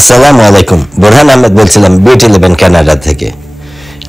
আসসালামু আলাইকুম। বুরহান আহমেদ বলছিলাম বিউটি ইলেভেন কানাডা থেকে।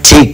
ঠিক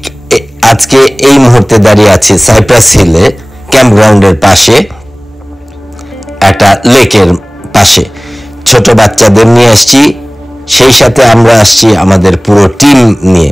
আজকে এই মুহূর্তে দাঁড়িয়ে আছি সাইপ্রাস হিলে ক্যাম্প গ্রাউন্ডের পাশে, একটা লেকের পাশে। ছোট বাচ্চাদের নিয়ে আসছি, সেই সাথে আমরা আসছি আমাদের পুরো টিম নিয়ে।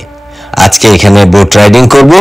আজকে এখানে বোট রাইডিং করব,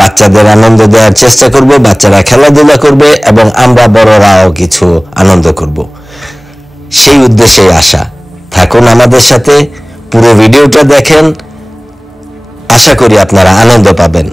বাচ্চাদের আনন্দ দেওয়ার চেষ্টা করব, বাচ্চারা খেলাধুলা করবে এবং আমরা বড়রাও কিছু আনন্দ করব। সেই উদ্দেশ্যেই আসা। থাকুন আমাদের সাথে, পুরো ভিডিওটা দেখেন, আশা করি আপনারা আনন্দ পাবেন।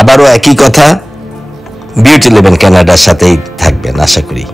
আবারও একই কথা, বিউটি ইলেভেন কানাডার সাথেই থাকবেন আশা করি।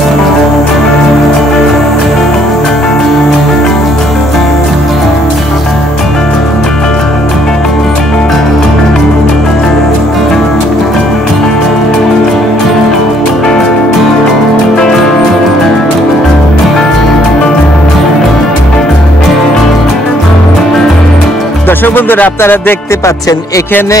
দর্শক বন্ধুরা, আপনারা দেখতে পাচ্ছেন এখানে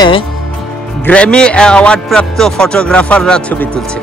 গ্র্যামি অ্যাওয়ার্ড প্রাপ্ত ফটোগ্রাফাররা ছবি তুলছে।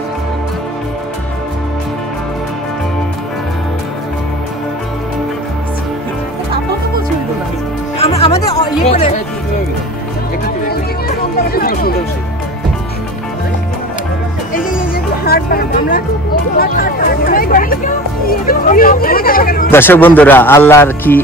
দর্শক বন্ধুরা, আল্লাহর কি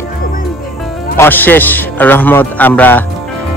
অশেষ রহমত, আমরা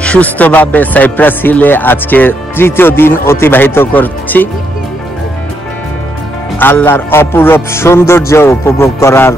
সুস্থভাবে সাইপ্রাস হিলে আজকে তৃতীয় দিন অতিবাহিত করছি। আল্লাহর অপূরূপ সৌন্দর্য উপভোগ করার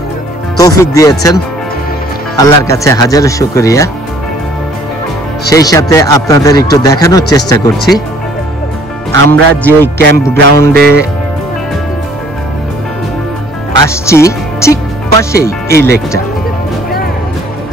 তৌফিক দিয়েছেন, আল্লাহর কাছে হাজারো শুকরিয়া। সেই সাথে আপনাদের একটু দেখানোর চেষ্টা করছি আমরা যে ক্যাম্প গ্রাউন্ডে আসছি, ঠিক পাশেই এই লেকটা।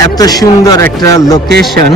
এত সুন্দর একটা লোকেশন,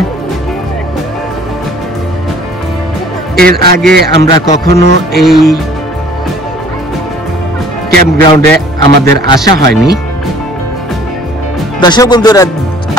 এর আগে আমরা কখনো এই ক্যাম্প গ্রাউন্ডে আমাদের আসা হয়নি। দর্শক বন্ধুরা,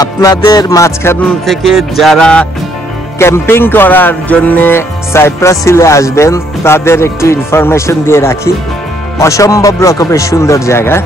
আপনাদের মাঝখান থেকে যারা ক্যাম্পিং করার জন্য সাইপ্রাস হিলে আসবেন তাদের একটু ইনফরমেশন দিয়ে রাখি। অসম্ভব রকমের সুন্দর জায়গা।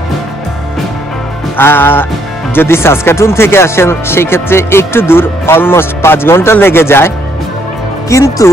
যদি সাসকাটুন থেকে আসেন সেই ক্ষেত্রে একটু দূর, অলমোস্ট 5 ঘন্টা লেগে যায়। কিন্তু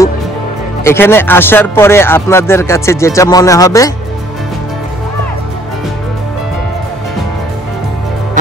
এখানে আসার পরে আপনাদের কাছে যেটা মনে হবে,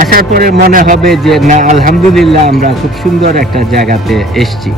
আসার পরে মনে হবে যে না, আলহামদুলিল্লাহ আমরা খুব সুন্দর একটা জায়গাতে এসেছি।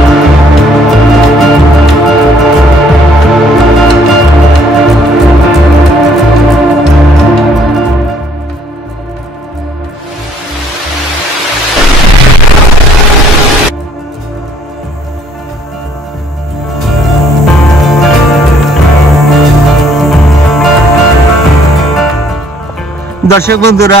দর্শক বন্ধুরা,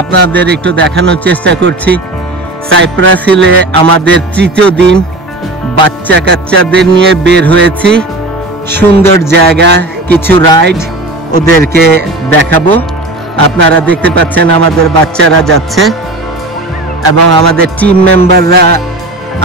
আপনাদের একটু দেখানোর চেষ্টা করছি সাইপ্রাস হিলে আমাদের তৃতীয় দিন। বাচ্চা কাচ্চাদের নিয়ে বের হয়েছি। সুন্দর জায়গা, কিছু রাইড ওদেরকে দেখাবো। আপনারা দেখতে পাচ্ছেন আমাদের বাচ্চারা যাচ্ছে এবং আমাদের টিম মেম্বাররা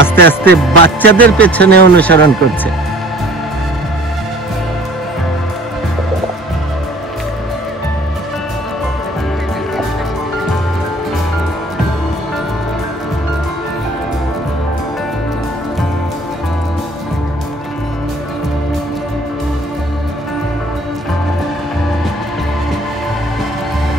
আস্তে আস্তে বাচ্চাদের পেছনে অনুসরণ করছে।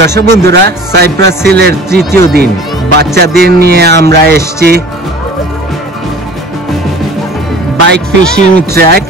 দর্শক বন্ধুরা, সাইপ্রাস হিলের তৃতীয় দিন, বাচ্চাদের নিয়ে আমরা এসেছি বাইক ফিশিং ট্র্যাক।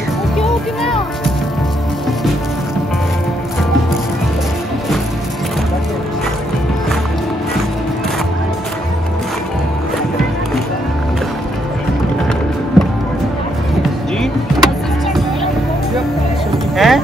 হ্যাঁ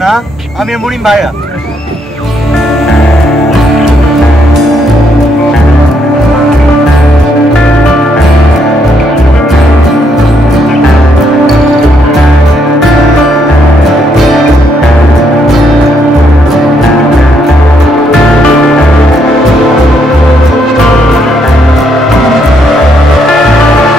না, আমি মুনিম ভাইয়া।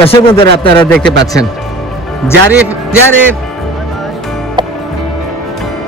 দর্শক বন্ধুরা, আপনারা দেখতে পাচ্ছেন জারিফ জারিফ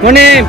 মুনিম,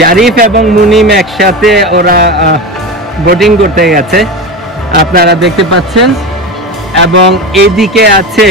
জারিফ এবং মুনিম একসাথে ওরা বোটিং করতে গেছে, আপনারা দেখতে পাচ্ছেন। এবং এদিকে আছে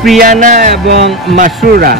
প্রিয়ানা এবং মাসরুরা।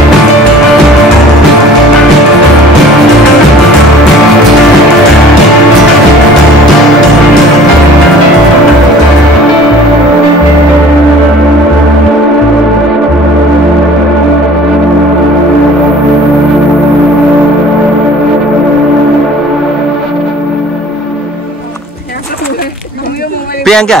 প্রিয়াঙ্কা,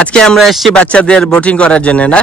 আজকে আমরা এসেছি বাচ্চাদের বোটিং করার জন্য, না?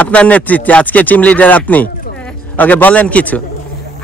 আপনার নেতৃত্বে আজকে টিম লিডার আপনি। ওকে, বলেন কিছু।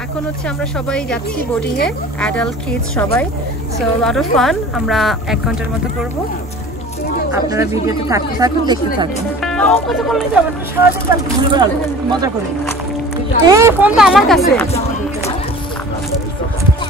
এখন হচ্ছে আমরা সবাই যাচ্ছি বোটিং এ, অ্যাডাল্ট কিডস সবাই। So lot of fun. আমরা 1 ঘন্টার মতো করব। আপনারা ভিডিওতে থাকতে থাকুন, দেখতে থাকুন। মজা করে। এই ফোনটা আমার কাছে।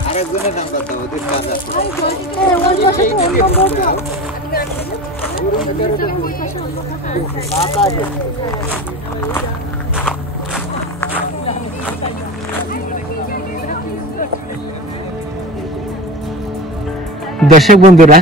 আরেকজনের নাম কথা ওদের কাজা। এই ওই পাশে দর্শক বন্ধুরা,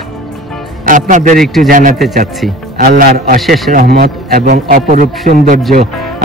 আপনাদের একটু জানাতে চাচ্ছি, আল্লাহর অশেষ রহমত এবং অপরূপ সৌন্দর্য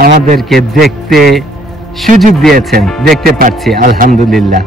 আমাদেরকে দেখতে সুযোগ দিয়েছেন, দেখতে পাচ্ছি আলহামদুলিল্লাহ।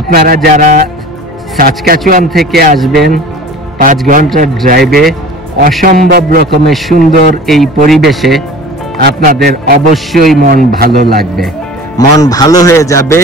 আপনারা যারা সাচকাচুয়ান থেকে আসবেন 5 ঘন্টার ড্রাইভে অসম্ভব রকমের সুন্দর এই পরিবেশে, আপনাদের অবশ্যই মন ভালো লাগবে, মন ভালো হয়ে যাবে,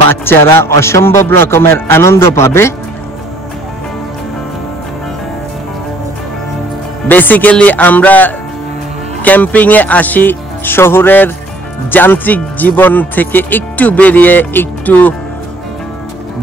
বাচ্চারা অসম্ভব রকমের আনন্দ পাবে। বেসিক্যালি আমরা ক্যাম্পিংয়ে আসি শহরের যান্ত্রিক জীবন থেকে একটু বেরিয়ে, একটু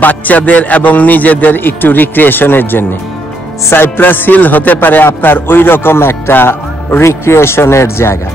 বাচ্চাদের এবং নিজেদের একটু রিক্রিয়েশনের জন্য। সাইপ্রাস হিল হতে পারে আপনার ওই রকম একটা রিক্রিয়েশনের জায়গা।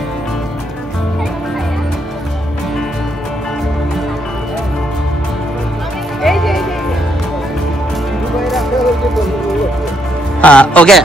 Okay,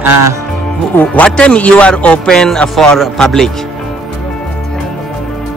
what time you are open for public?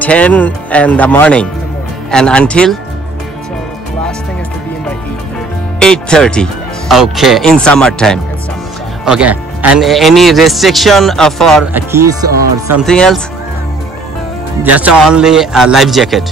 10 in the morning. And until? Last thing is to be in by 8:30. 8:30. Yes. Okay, in summertime. It's summertime. Okay, and any restriction for keys or something else? Just only a life jacket.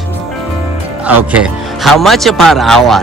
Okay, how much per hour?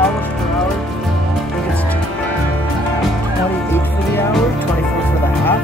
Hours per hour. I think it's 28 for the hour, 24 for the half.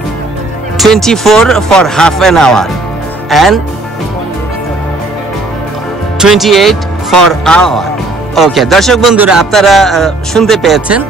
24 for half an hour and 28 for hour. ওকে দর্শক বন্ধুরা, আপনারা শুনতে পেয়েছেন,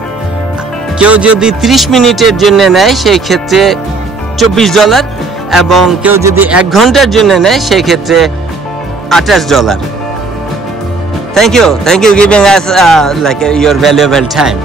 কেউ যদি 30 মিনিটের জন্য নেয় সেই ক্ষেত্রে $24, এবং কেউ যদি 1 ঘন্টার জন্য নেয় সেই ক্ষেত্রে $28. Thank you giving us like your valuable time.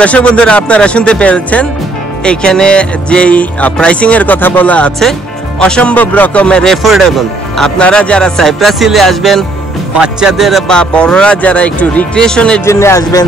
দর্শক বন্ধুরা, আপনারা শুনতে পেরেছেন এখানে যেই প্রাইসিং এর কথা বলা আছে অসম্ভব রকমের এফোর্ডেবল। আপনারা যারা সাইপ্রাস হিলে আসবেন, বাচ্চাদের বা বড়রা যারা একটু রিক্রিয়েশনের জন্য আসবেন,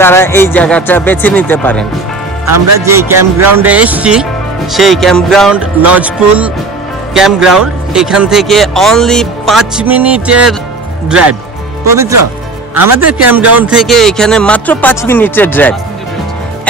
তারা এই জায়গাটা বেছে নিতে পারেন। আমরা যেই ক্যাম্পগ্রাউন্ডে এসছি সেই ক্যাম্পগ্রাউন্ড লজ পুল ক্যাম্পগ্রাউন্ড, এখান থেকে অনলি 5 মিনিটের ড্রাইভ। পবিত্র, আমাদের ক্যাম্পগ্রাউন্ড থেকে এখানে মাত্র 5 মিনিটের ড্রাইভ।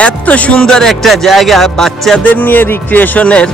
এত সুন্দর একটা জায়গা, বাচ্চাদের নিয়ে রিক্রিয়েশনের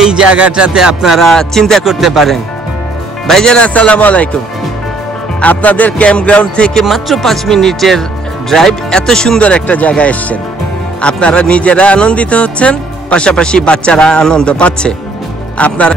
এই জায়গাটাতে আপনারা চিন্তা করতে পারেন। ভাইজান আসসালামু আলাইকুম, আপনাদের ক্যাম্পগ্রাউন্ড থেকে মাত্র 5 মিনিটের ড্রাইভ, এত সুন্দর একটা জায়গায় এসছেন। আপনারা নিজেরা আনন্দিত হচ্ছেন, পাশাপাশি বাচ্চারা আনন্দ পাচ্ছে। আপনারা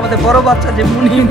আমাদের বড় বাচ্চা যে মুনিম,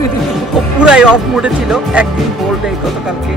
ও পুরাই অফ মোডে ছিল, একদিন বলবে গতকালকে।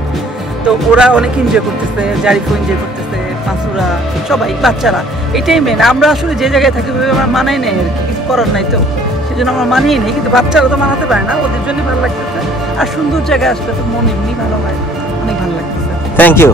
তো ওরা অনেক এনজয় করতেছে, জারিফও এনজয় করতেছে, পাঁচুরা, সবাই বাচ্চারা। এটাই মেন। আমরা আসলে যে জায়গায় থাকি আমরা মানাই নেই আর কি, কিছু করার নাই, তো সেই জন্য আমরা মানিয়ে নেই। কিন্তু বাচ্চারা তো মানাতে পারে না, ওদের জন্যই ভালো লাগতেছে। আর সুন্দর জায়গায় আসলে তো মন এমনি ভালো হয়, অনেক ভালো লাগতেছে। Thank you.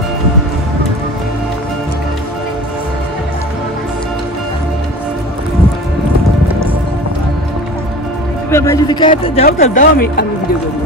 ভাই যদি খাইতে যাও তাহলে দাও, আমি ভিডিও করবো।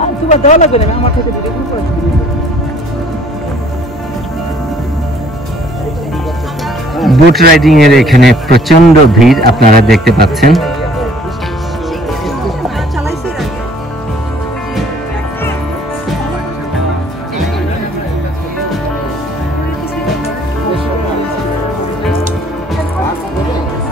আর তোমার দেওয়া লাগবে না, আমার থেকে ভিডিও করবো। বুট রাইডিং এর এখানে প্রচন্ড ভিড় আপনারা দেখতে পাচ্ছেন।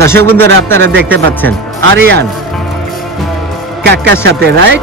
দর্শক বন্ধুরা, আপনারা দেখতে পাচ্ছেন আরিয়ান কাকার সাথে, রাইট?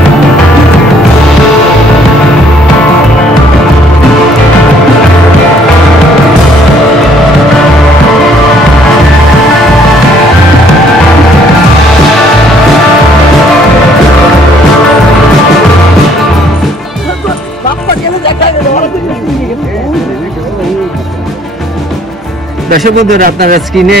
দর্শক বন্ধুরা, আপনারা স্ক্রিনে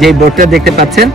যে বোর্ডটা দেখতে পাচ্ছেন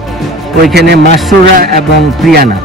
ওইখানে মাসুরা এবং প্রিয়ানা,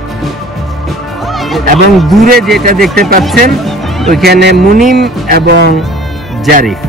এবং দূরে যেটা দেখতে পাচ্ছেন ওইখানে মুনিম এবং জারিফ।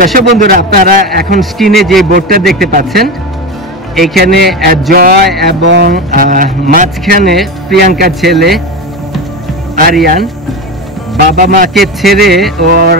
দর্শক বন্ধুরা, আপনারা এখন স্ক্রিনে যে বোর্ডটা দেখতে পাচ্ছেন এখানে জয় এবং মাঝখানে প্রিয়াঙ্কার ছেলে আরিয়ান বাবা মাকে ছেড়ে ওর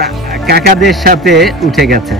কাকাদের সাথে উঠে গেছে।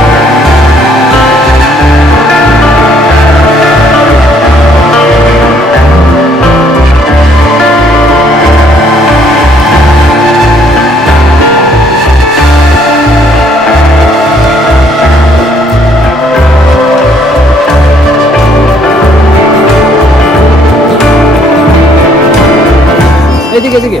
এদিকে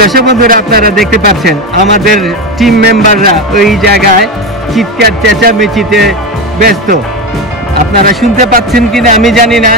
দর্শক বন্ধুরা আপনারা দেখতে পাচ্ছেন আমাদের টিম মেম্বাররা ওই জায়গায় চিৎকার চেঁচামেচিতে ব্যস্ত। আপনারা শুনতে পাচ্ছেন কিনা আমি জানি না।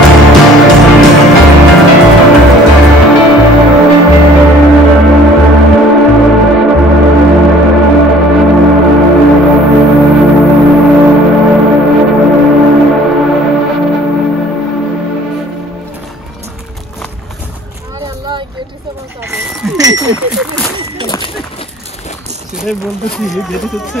সেটাই বলতেছি যেটা হচ্ছে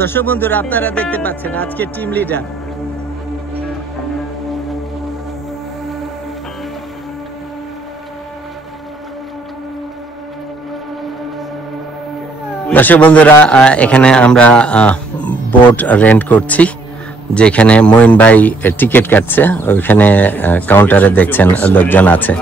দর্শক বন্ধুরা আপনারা দেখতে পাচ্ছেন আজকে টিম লিডার। দর্শক বন্ধুরা এখানে আমরা বোট রেন্ট করছি, যেখানে মঈন ভাই টিকিট কাটছে, ওইখানে কাউন্টারে দেখছেন লোকজন আছে।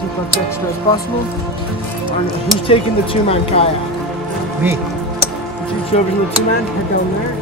Keep as extra as possible. And who's taking the two-man kayak? Me. You two over the two-man, head down there,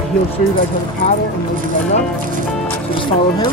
and he'll show you guys how to paddle and move you guys up. So just follow him.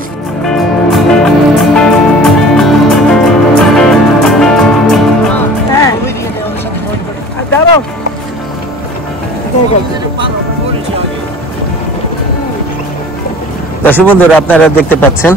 দর্শক বন্ধুরা আপনারা দেখতে পাচ্ছেন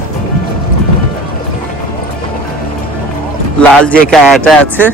লাল যে কায়াটা আছে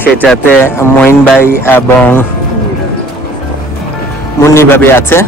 সেটাতে মঈন ভাই এবং মুন্নি ভাবি আছে।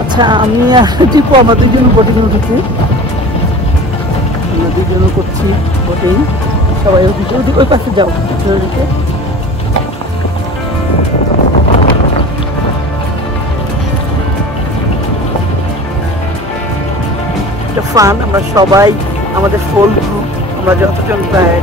আচ্ছা আমি টিপু আমার দুজন বোটিং উঠেছি, আমরা দুজনও করছি বোটিং। সবাই ওদিকে ওদিকে ওই পাশে যাও, ওদিকে একটা ফান। আমরা সবাই আমাদের ফুল গ্রুপ, আমরা যতজন প্রায়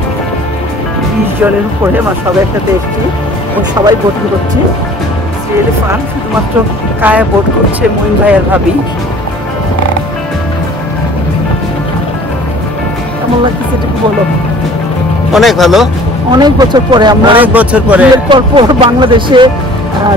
20 জনের উপরে আমরা সবাই একসাথে এসেছি এবং সবাই বোটিং করছি। Really fun. শুধুমাত্র কায়া বোট করছে মঈন ভাই আর ভাবি। কেমন লাগতেছে এটুকু বলো? অনেক ভালো। অনেক বছর পরে আমরা পর বাংলাদেশে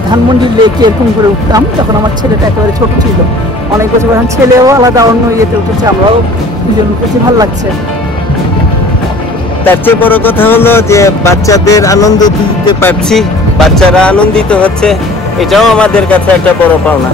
ধানমন্ডি লেকে এরকম করে উঠতাম, তখন আমার ছেলেটা একেবারে ছোট ছিল। অনেক বছর এখন ছেলেও আলাদা অন্য ইয়েতে উঠেছে, আমরাও দুজন উঠেছি, ভালো লাগছে। তার চেয়ে বড় কথা হলো যে বাচ্চাদের আনন্দ দিতে পারছি, বাচ্চারা আনন্দিত হচ্ছে, এটাও আমাদের কাছে একটা বড় পাওনা।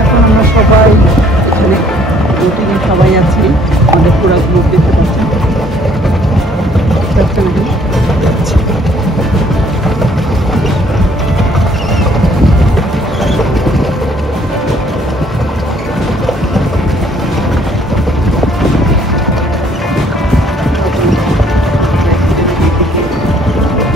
এখন আমরা সবাই এখানে বোটিংয়ে সবাই আছি, আমাদের পুরো গ্রুপ দেখতে পাচ্ছি।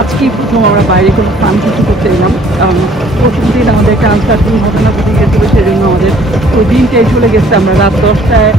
আজকেই প্রথম আমরা বাইরে কোনো ফান কিছু করতে এলাম, কারণ প্রথম দিন আমাদের একটা আনসার্টিন ঘটনা ঘটে গেছিলো, সেই জন্য আমাদের ওই দিনটাই চলে গেছে। আমরা রাত 10টায়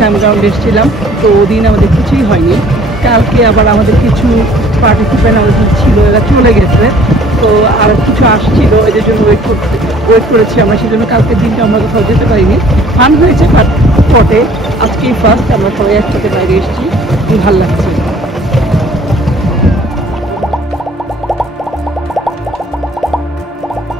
ক্যাম্পগ্রাউন্ডে এসেছিলাম, তো ওই দিন আমাদের কিছুই হয়নি। কালকে আবার আমাদের কিছু পার্টিসিপেন্ট আমাদের ছিল, এরা চলে গেছে। তো আর কিছু আসছিল এদের জন্য ওয়েট করেছি আমরা, সেই জন্য কালকের দিনটা আমরা কোথাও যেতে পারিনি। ফান হয়েছে বাট পটে আজকেই ফার্স্ট আমরা সবাই একসাথে বাইরে এসেছি, ভালো লাগছে।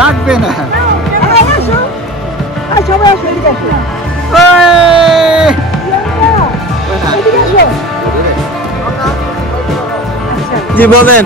লাগবে না জি বলেন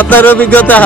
আপনার অভিজ্ঞতা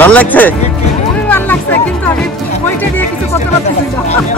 ভালো লাগছে?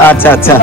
আচ্ছা আচ্ছা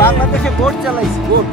বাংলাদেশে বোট চালাইছি, বোট।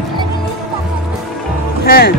হ্যাঁ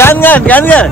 গান গান গান গান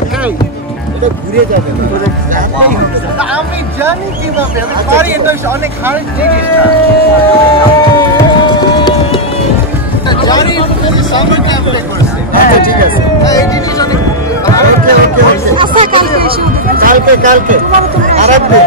একাই এটা ঘুরে যাবে না। আমি জানি কিভাবে, আমি পারি, এটা অনেক হার্ড জিনিস। জানি সামনে ক্যাম্পে করছে। আচ্ছা ঠিক আছে, এই জিনিস অনেক কালকে আরেকদিন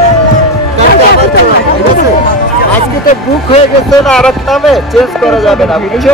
আজকে তো বুক হয়ে গেছে না, আরেক নামে চেঞ্জ করা যাবে না, বুঝছো?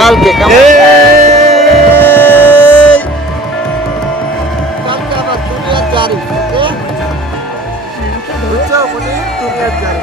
কালকে আবার দুনিয়ার জারি, বুঝছো? দুনিয়ার জারি।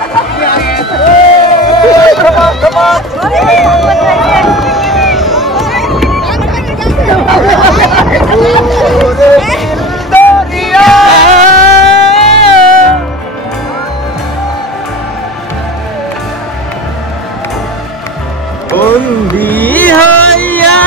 বন্দি হইয়া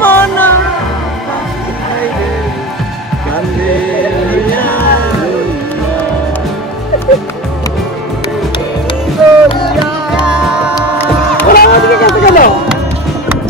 মন কান্দে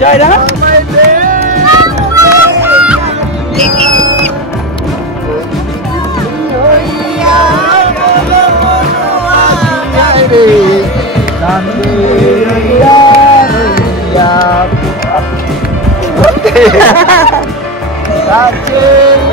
জয় রাম।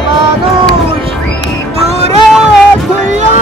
মানুষ দূরে থইয়া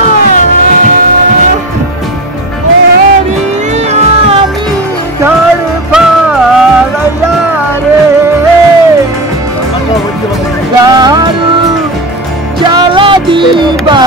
আমি ঘর পাড়াইয়া রে দারু চালা দিবা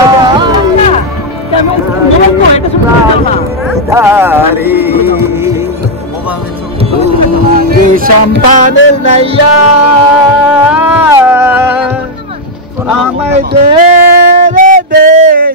ধারে সম্পানের নাইয়া আমায় দে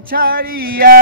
ছাড়িয়া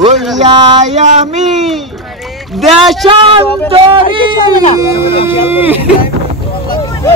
হইয়াই আমি দেশান্তরী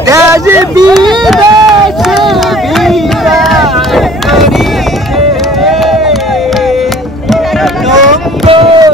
দেশ বিদেশে নম্বর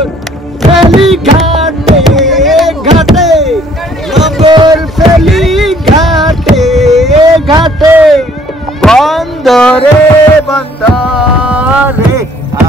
ফেলি ঘাটে ঘাটে নম্বর ফেলি ঘাটে ঘাটে বন্ধ বন্দরে বন্দরে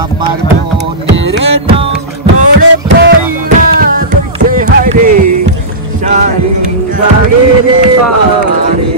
আমার মনের নরে পয়রা সে হারে সারি বাগেরে বারে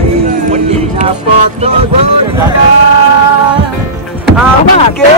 এই না পত গোরা আমাকে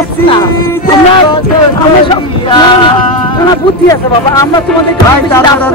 আমরা বুদ্ধি আছে বাবা, আমরা তোমাদের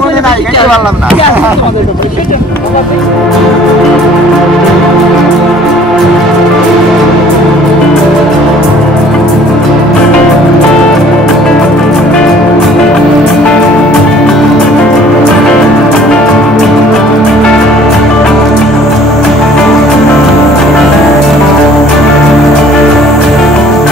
মনে নাই পারলাম না।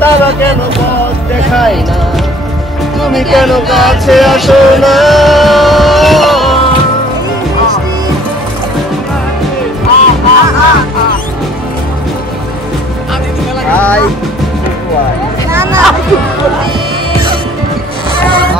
তারা কেন পথ দেখায় না, তুমি কেন কাছে আসো না?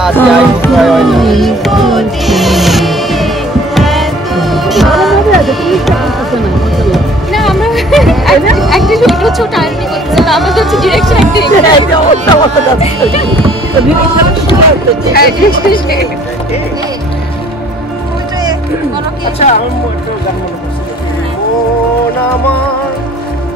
আচ্ছা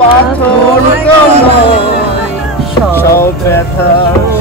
পাথর সব ব্যথা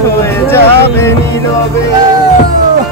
হয়ে যাবে নীরবে,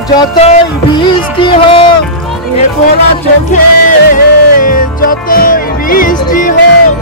যতই বৃষ্টি হোক এ পোড়া চোখে, যতই বৃষ্টি হোক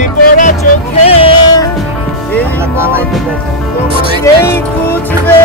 এ পোড়া চোখে, এই খুঁজবে।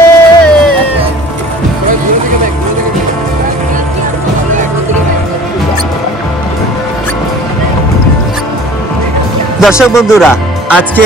দর্শক বন্ধুরা, আজকে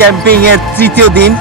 ক্যাম্পিং এর তৃতীয় দিন।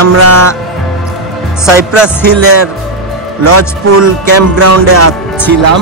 আমরা সাইপ্রাস হিলের লজপুল ক্যাম্প গ্রাউন্ডে ছিলাম।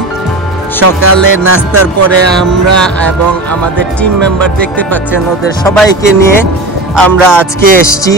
সকালে নাস্তার পরে আমরা এবং আমাদের টিম মেম্বার দেখতে পাচ্ছেন, ওদের সবাইকে নিয়ে আমরা আজকে এসেছি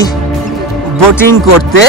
বোটিং করতে।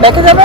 ব্যাকে যাবে?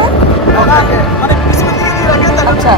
আচ্ছা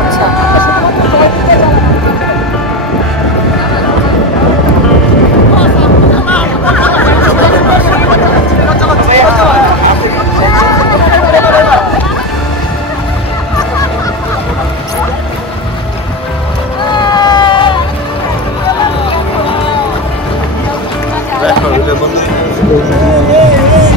আচ্ছা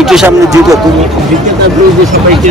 একটু সামনে দিকে তুমি ভিতরে ব্লুজে সবাইকে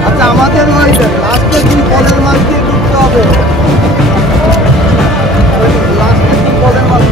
আচ্ছা আমাদের ওই লাস্টের দিন পরের মাস দিয়ে ঢুকতে হবে লাস্টের দিন পরের মাস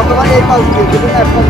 অথবা এই পাশ দিয়ে যদি এক পাশ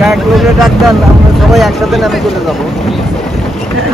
কাকলোকে ডাক্তার আমরা সবাই একসাথে নামে চলে যাবো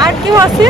আর কেউ আছে?